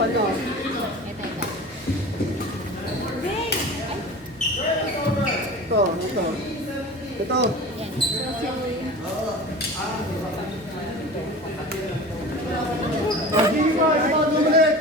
Ano? Ito. Ito. Ito. Yan.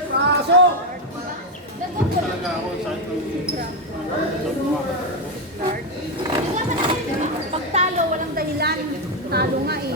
Pasok! Talaga ako sa Pag talo, walang dahilan. Talo nga eh.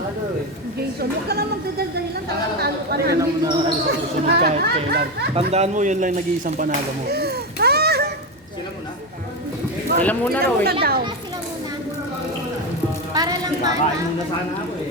Jason, huwag ka lang magdadal-dahilan. Talagang talo pa rin. Kailan mo na susunod kahit kailan. Tandaan mo, yun lang nag-iisang panalo mo. Sila muna raw eh. Sila muna. Para lang Kakain muna sana ako eh.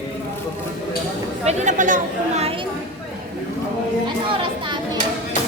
Pwede na pala akong kumain. Ano oras natin?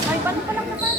Ay, paano pa lang naman?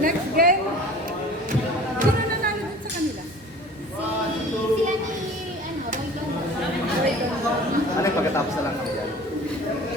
Next game. Sino nanalo dun sa kanila? Sila ni, Roy Don. Ano yung pagkatapos na lang kami yan?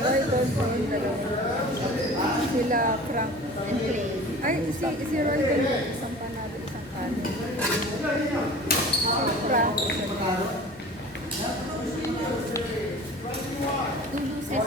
Roy Don po yung dalawa. Sila Frank and Clay. Ay, si Roy Don isang panalo, isang kano. Frank, isang kano. Luluses.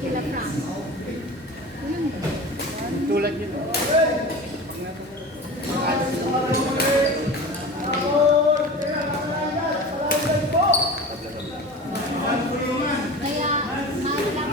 Sila Frank. Tulad yun. Kaya, mahal lang.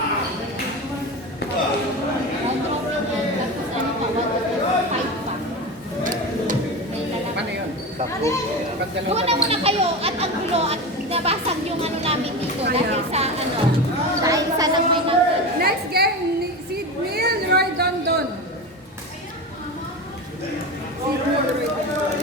Tapos ano pa, 1-5 pa. May lalaki. Ano yun? Takbo. Muna muna kayo at ang gulo at nabasag yung ano namin dito dahil sa dahil sa lang may natin. Next game, si Neil Roy Don Don. Si Neil Roy Don Don.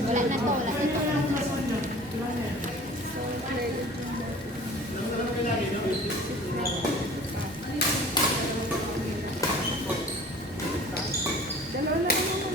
Wala na to. Dalawa na lang naman.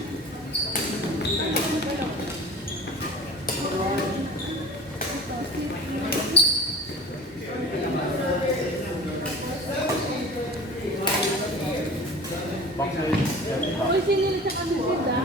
Uy, sinili ka kami sila.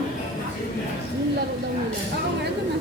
Yung laro daw nila. Oo nga, ito na.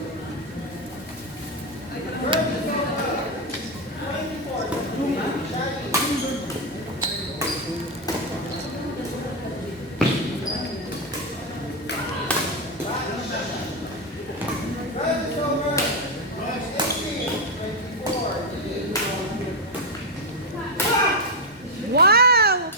Wow!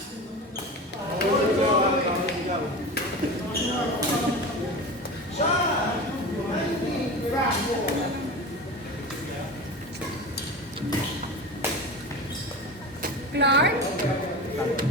Clark?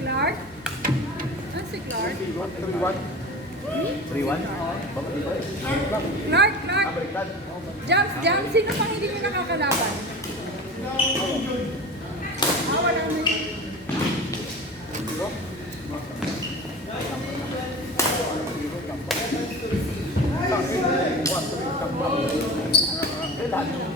Clark? Ah, si Clark? 3-1? Clark! Jams, sino pang hindi nyo nakakalaban? Wala na yun.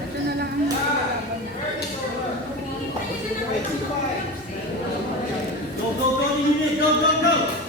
Ito na lang ang nakakalaban.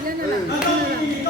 Yan na lang. Laban.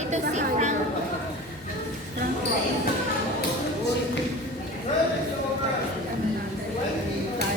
Ito si Frank.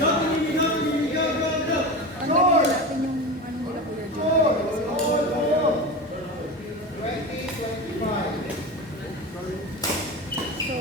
Tanggalin natin yung ano nila Kuya Joe. So,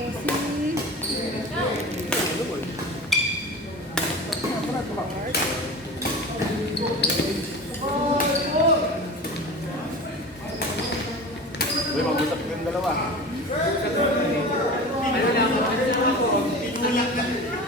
Uy, mag-usap yung dalawa.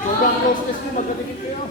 Sobrang closeness mo, magkadikit kayo.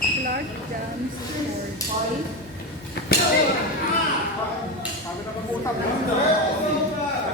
Clark, Jams, Ford.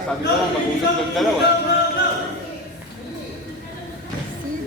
Sabi ko lang, mag-usap yung dalawa. Sid,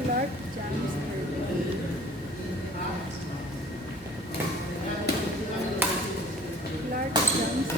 Clark, Jams, Clark, Jams,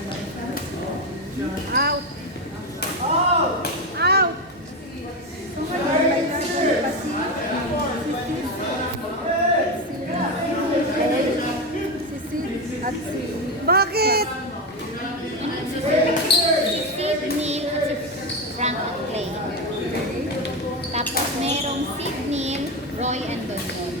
Roy and Dondon.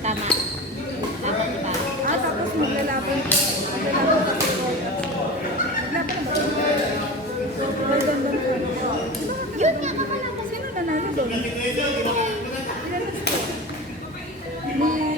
Tama. Tama, di ba? Tapos maglalaban pa si Roy. Maglaban na ba? Roy Dondon pa. Yun nga, kapalaban. Sino nanalo doon?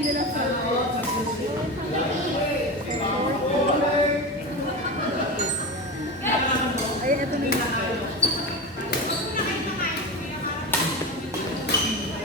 Nila ay, eto na yun.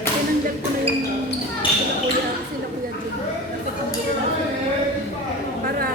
Tinanggap ko na yung sila Kuya Jun. Para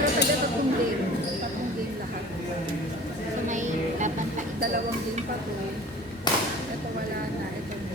taga tatlong game. Tatlong game lahat. So may laban pa ito. Dalawang game pa to. Ito wala na. Ito na.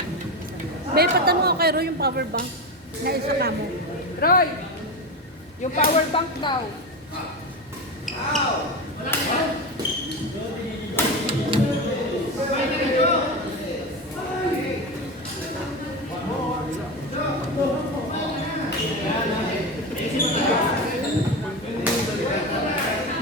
May patan mo kay Roy yung power bank na isa ka mo. Roy! Yung power bank daw.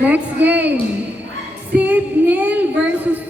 Next game, Sid Neil versus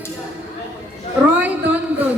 Roy Dondon.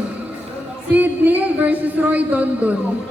Sid Neil versus Roy Dondon.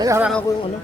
Ay, harangan ko yung ano.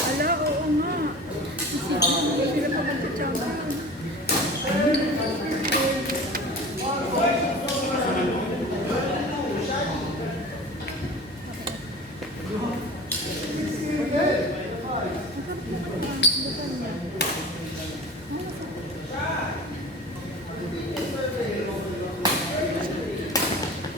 Ala, oo nga. Sila pa magka-champion.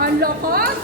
Ang lakas!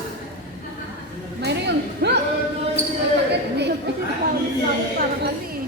Mayroon yung parang kasi.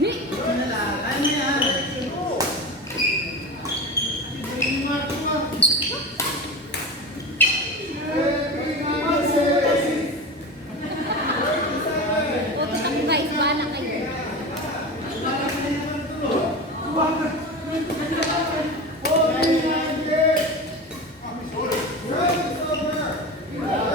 O, tinang-prize ba na kayo?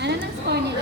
Ano nang score nila?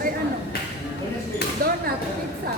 Ay ano? Donut, pizza.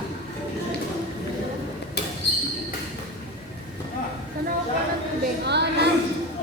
Tanaw ko ng tubig. Oh, na.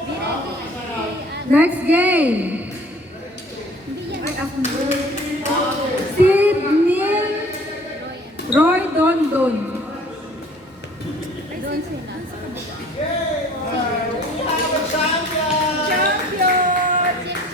Be ready. Next game,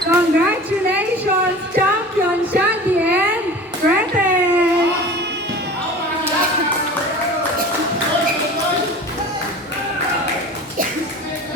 Congratulations, champion Shadi and Gretchen!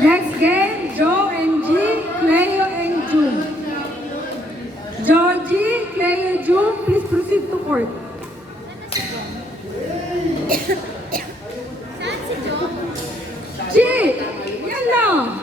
Next game, Joe and G, Cleo and June. Joe G, Cleo, June, please proceed to court. Saan si Joe? G, yan lang.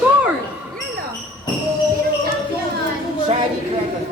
Court. Yan lang. Sino champion? Shady Cracker.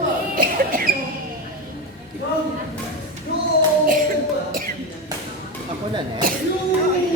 Ako na, eh.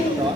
Ito.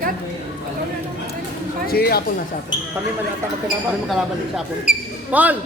Kat, ikaw na lang mag-ano. Si Apple na sa atin. Kami manata magkalaban. Kami makalaban din si Apple. Paul!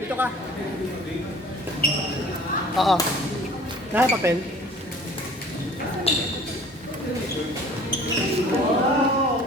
Dito ka. Oo. Nasa papel?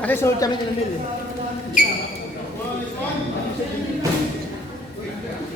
Kasi sold kami ng mil eh.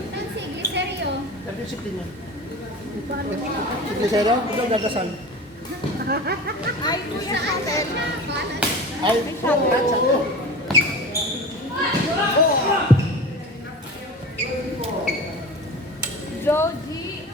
Saan si Glicerio? Championship din yan. Si Glisero? Ito ang gagasan. Ay, kuya Atel. Ay, oo. Joji.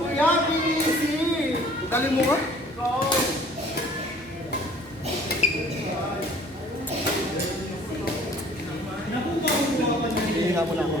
Kuya, busy! Dali mo ka? Hindi nga mo lang ako.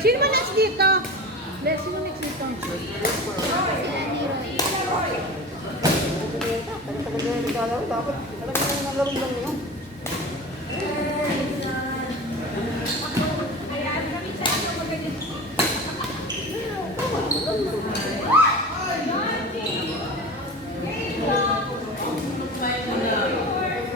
Sino ba next dito? Sino next dito?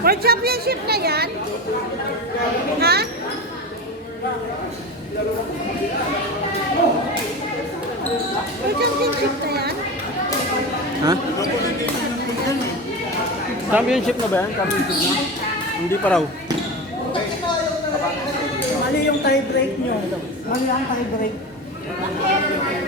For championship na yan? Ha? For championship na yan? Ha? Championship na ba yan? Championship na? Hindi pa raw. Mali yung tie break nyo. Mali ang tie break.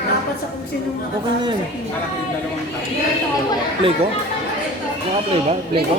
Dapat sa kung sino Okay na yun. Play ko? Naka-play ba? Play ko?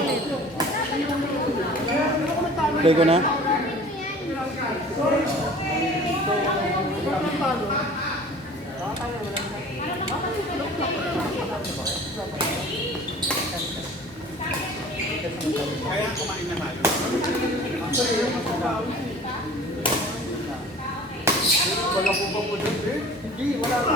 Play ko na?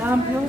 champion.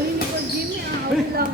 Galing ni Paul Jimmy, out lang.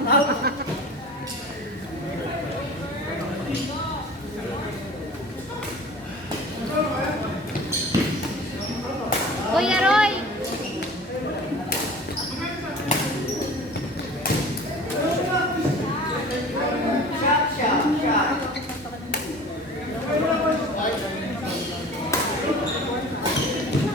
Kuya Roy!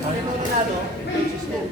Kami mo nanalo, consistent.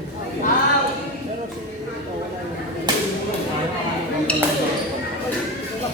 Pero si ito, wala yun.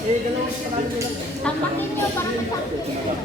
Eh, dalawang panalo nyo lang. Tampakin nyo para masakit.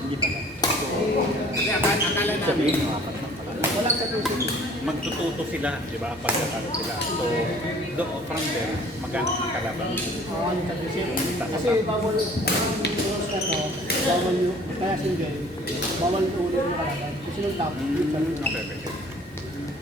Hindi pala. Kasi akala namin, Walang katusin. magtututo sila, di ba? Pagkakalo sila. So, from there, maghanap ng kalaban. Walang katusin. Kasi bawal bawal yung, kaya single, bawal yung ulo yung kalaban. Kasi nung top, yung salon na. Okay.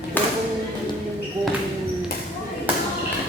Pero kung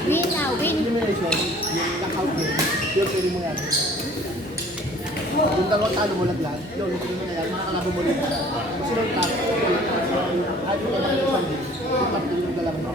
Win na, win. elimination, yung knockout game, yun pwede mo yan. Yung dalawang talo mo laglag, yun, yung pwede mo na yan, makakalaban mo rin. Kasi nung top, kahit yung kalaban yung sandi, yung top yung kalaban mo.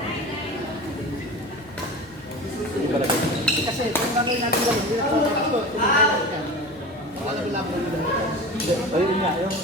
Kasi kung gagawin natin lang, hindi na sa kasto, tumutulog ka. Makakalaban mo rin. Ayun nga, yung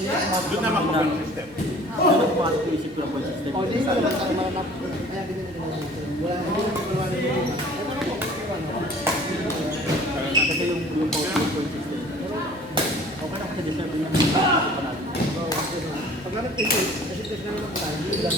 Doon naman po ang system. Ano po ang isip ko ng point system? O, di ko naman tayo mahanap. Kaya ganyan na ganyan. Wala, hindi na pagawa na yun. Kasi yung point system. Okay na kasi December na panalo. Pag namin kasi test namin ang plan, hindi lang.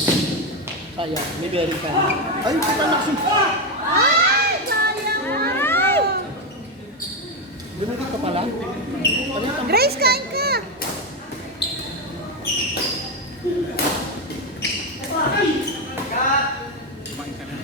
Kaya, may bearing ka. Ay, panaksyon! Ay! Sayang! Ay! Ganun ka pala? Grace, kain ka! Kumain ka na.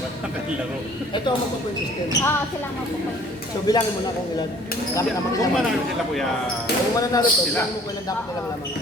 Wala kang laro. Ito ang magpo-point system. Oo, sila magpupunta. So, bilangin mo na kung ilan. Sabi ka Kung mag-ilan. manalo sila, kuya, Kung mananalo to, Sila. bilangin mo kung ilan dapat nilang lamang.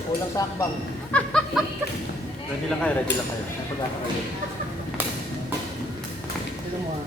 Kulang sa akbang. Ready lang kayo. Ang pagkakakalit. Ito mo ha.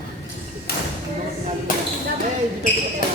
Eh, dito sa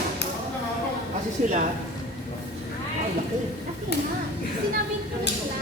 kasi sila, ay, laki. Kasi nga, sinabi ko na sila.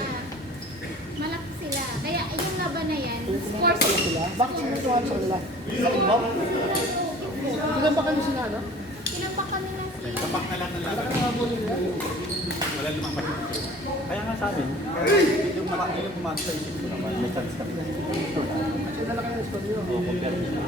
Malaki sila. Kaya yung laban na yan, Kung scores kumakasal sila, bakit sila tuwan sa kanila? Sa ibang? Ilan ba kayo sila, no? Tinampak kami ng sila. tapak na lang ng laban. Wala namang matutulog. Kaya nga sa amin, yung pumasok sa isip ko naman, may chance kami. Kasi lalaki ng story yun. Oo, compare nila.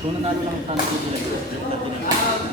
Kung nanalo lang sana ko sila, natin ang ano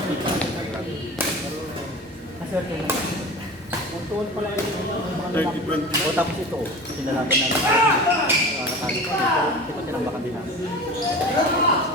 may chance. Kasi ito lang. Kung tuwan pala kayo ng mga lalaki. 30-20. O tapos ito, sinalaban namin. Nakalo ko. Ito tinambakan din namin.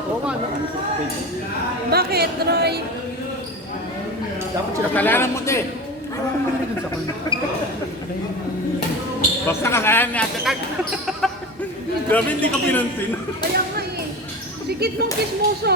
Oo nga, no? Bakit, Roy? Dapat sila Kasalanan mo din. Basta kasalanan ni Ate Kag. Grabe, hindi ka pinansin. Kaya nga eh. Sikit mong kismoso.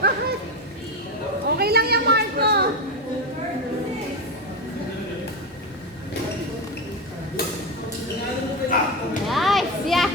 Bakit? Okay lang yan, Marco. Nice, yeah.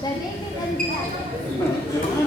The naked and black.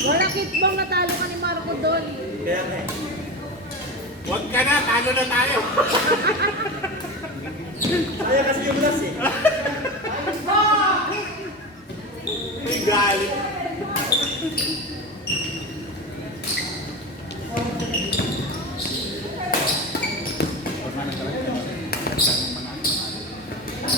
Wala kitbang natalo ka ni Marco doon. Huwag ka na, talo na tayo. Kaya kasi yung last eh. May galit.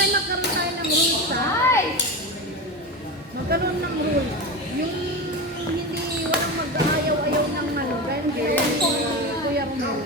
time magkaroon tayo ng rules, ha? Magkaroon ng rules. Yung hindi walang mag-aayaw-ayaw ng ano, dahil Kuya Romel.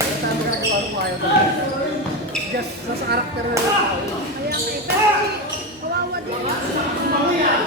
Sabi ka kung ayaw ka. Just sa karakter na tao. Kaya nga eh, pero kawawa din yung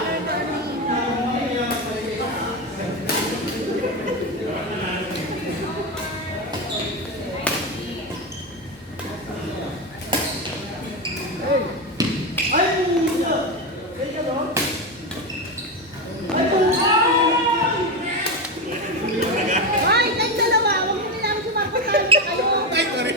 Ay, tayong dalawa. Huwag mo kailangan sumapasalo na kayo. Ay, sorry.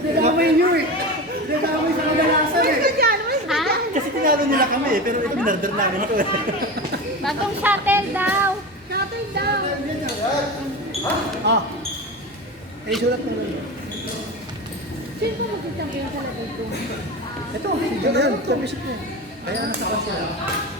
Dinamay nyo eh. Dinamay sa kadalasan eh. Ha? Kasi tinalo nila kami eh, pero ito binarder namin ito eh. Bagong shuttle daw. Shuttle down. Ah. Eh, sulat mo lang. Sino mag-champion sa dito? Ito, si John yan. Championship niya. Kaya nasa kan sila.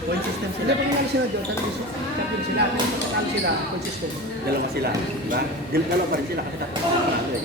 Point system Hindi sila. pa nangyari sila John. Champion sila. Pero pagkatalo sila, consistent. Dalawa sila, diba? Dalawa pa rin sila kasi tapos panalo eh.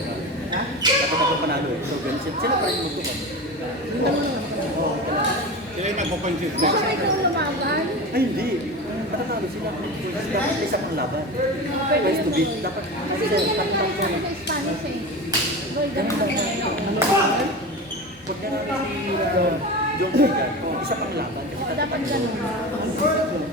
Ha? Tapos panalo eh. So, ganun sila pa rin magtukan. Sila yung magpo-consistent. Gusto kayo kung lumaban? Ay, hindi. Matatalo sila. Kasi dapat isa pang laban. Place to beat. Dapat Kasi ganyan ang nangyari sa Spanish eh. Golden Handle. pag nanalo si John Segan, isa pang laban. Kasi Dapat ganun.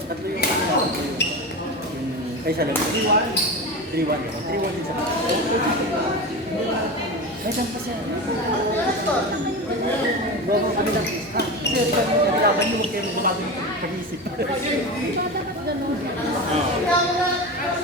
tatlo yung kaysa lang. 3-1 ako. 3-1 din sa ay, saan pa siya? Bawa kami lang. Sir, kailangan nyo huwag kayo gumago ng pag-iisip. Dapat ganun.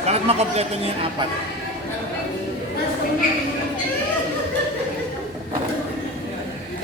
Bakit makompleto niya yung apat?